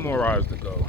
20 more rides to go.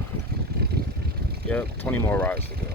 Yep, 20 more rides to go.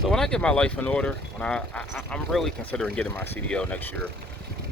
So when I get my life in order, when I'm really considering getting my CDL next year.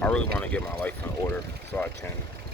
I really want to get my life in order so I can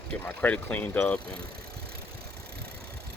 get my credit cleaned up and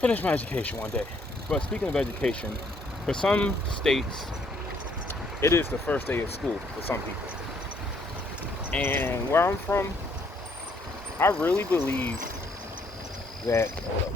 finish my education one day. But speaking of education, for some states, it is the first day of school for some people. And where I'm from, I really believe that, hold up,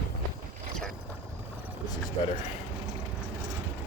this is better.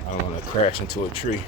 I don't want to crash into a tree.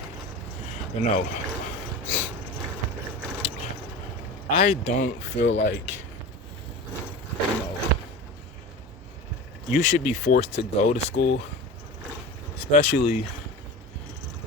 But no, I don't feel like, you should be forced to go to school, especially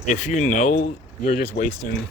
if you know you're just wasting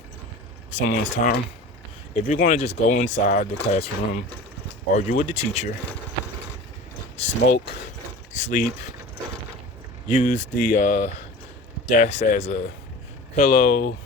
someone's time. If you're going to just go inside the classroom, argue with the teacher, smoke, sleep, use the desk as a pillow,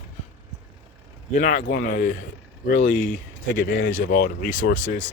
you're not going to really take advantage of all the resources.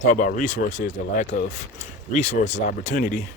Talk about resources, the lack of resources, opportunity.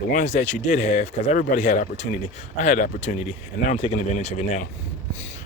The ones that you did have, because everybody had opportunity. I had opportunity, and now I'm taking advantage of it now.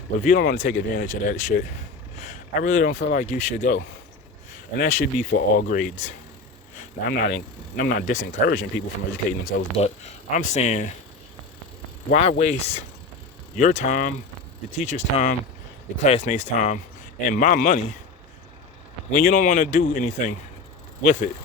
But if you don't want to take advantage of that shit, I really don't feel like you should go. And that should be for all grades. Now, I'm not disencouraging people from educating themselves, but I'm saying, why waste your time, the teacher's time, the classmates' time, and my money when you don't want to do anything with it?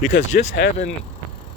Because just having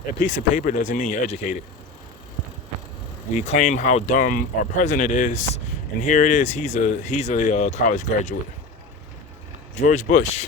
a piece of paper doesn't mean you're educated. We claim how dumb our president is, and here it is, he's a college graduate. George Bush,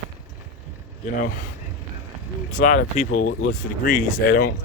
there's a lot of people with degrees that don't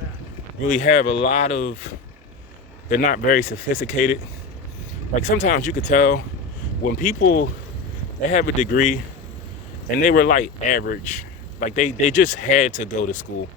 really have they're not very sophisticated. Like sometimes you could tell when people, they have a degree and they were like average, like they just had to go to school.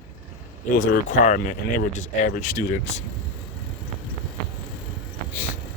It was a requirement and they were just average students.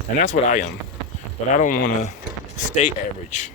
And that's what I am. But I don't want to stay average.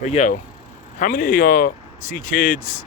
But yo, how many of y'all see kids,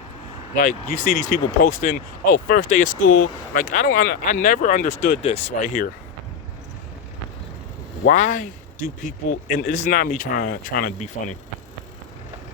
like you see these people posting, oh, first day of school? Like I never understood this right here. Why do people, and this is not me trying to be funny.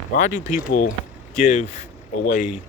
Why do people give away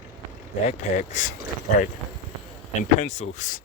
backpacks, right, and pencils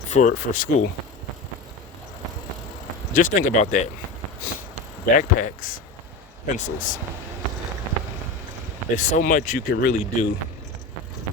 for school? Just think about that. Backpacks, pencils. There's so much you could really do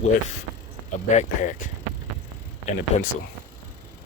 with a backpack and a pencil.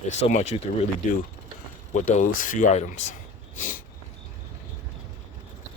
There's so much you could really do with those few items.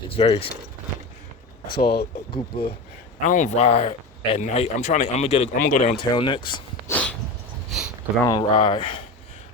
I saw a group of, I don't ride at night. I'm gonna go downtown next. Cause I don't ride.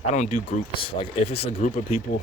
I don't do groups. Like if it's a group of people,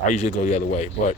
I usually go the other way. But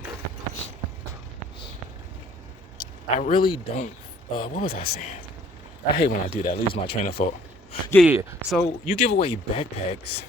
I really don't, what was I saying? I hate when I do that. I lose my train of thought. Yeah. So you give away backpacks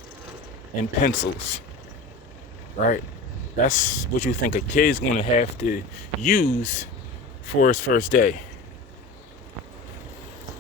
and pencils, right? That's what you think a kid's gonna have to use for his first day.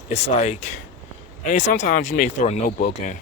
It's like, and sometimes you may throw a notebook in.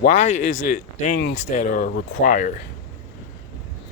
Why is it things that are required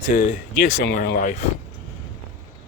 to get somewhere in life,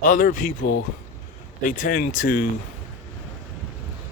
other people, they tend to,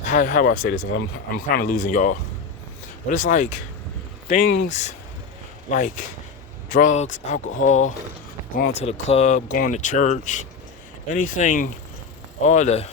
how do I say this? I'm kind of losing y'all. But it's like things like drugs, alcohol, going to the club, going to church, anything, all the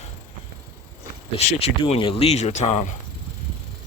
shit you do in your leisure time,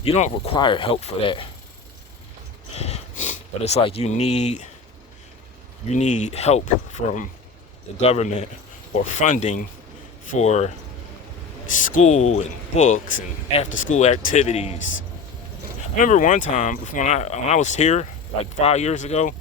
you don't require help for that. But it's like you need help from the government or funding for school and books and after school activities. I remember one time when I was here like 5 years ago,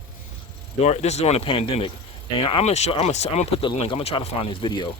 this is during the pandemic, and I'm gonna put the link. I'm gonna try to find this video.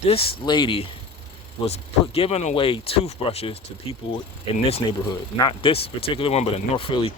This lady was giving away toothbrushes to people in this neighborhood. Not this particular one, but in North Philly.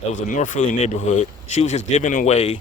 It was a North Philly neighborhood. She was just giving away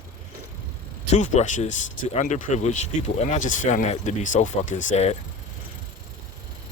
toothbrushes to underprivileged people. And I just found that to be so fucking sad.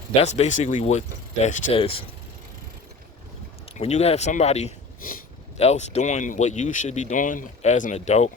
That's basically what that says. When you have somebody else doing what you should be doing as an adult,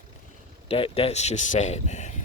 that's just sad, man.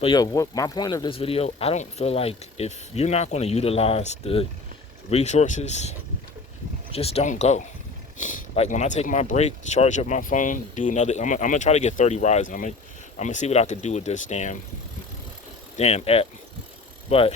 But yo, what my point of this video, I don't feel like if you're not going to utilize the resources, just don't go. Like when I take my break, charge up my phone, do another. I'm gonna try to get 30 rides, and I'm gonna see what I could do with this damn app. But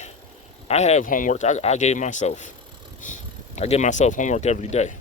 I have homework. I gave myself. I give myself homework every day.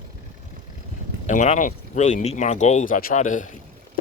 And when I don't really meet my goals, I try to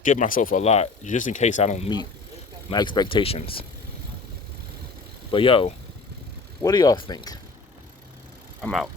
give myself a lot just in case I don't meet my expectations. But yo, what do y'all think? I'm out.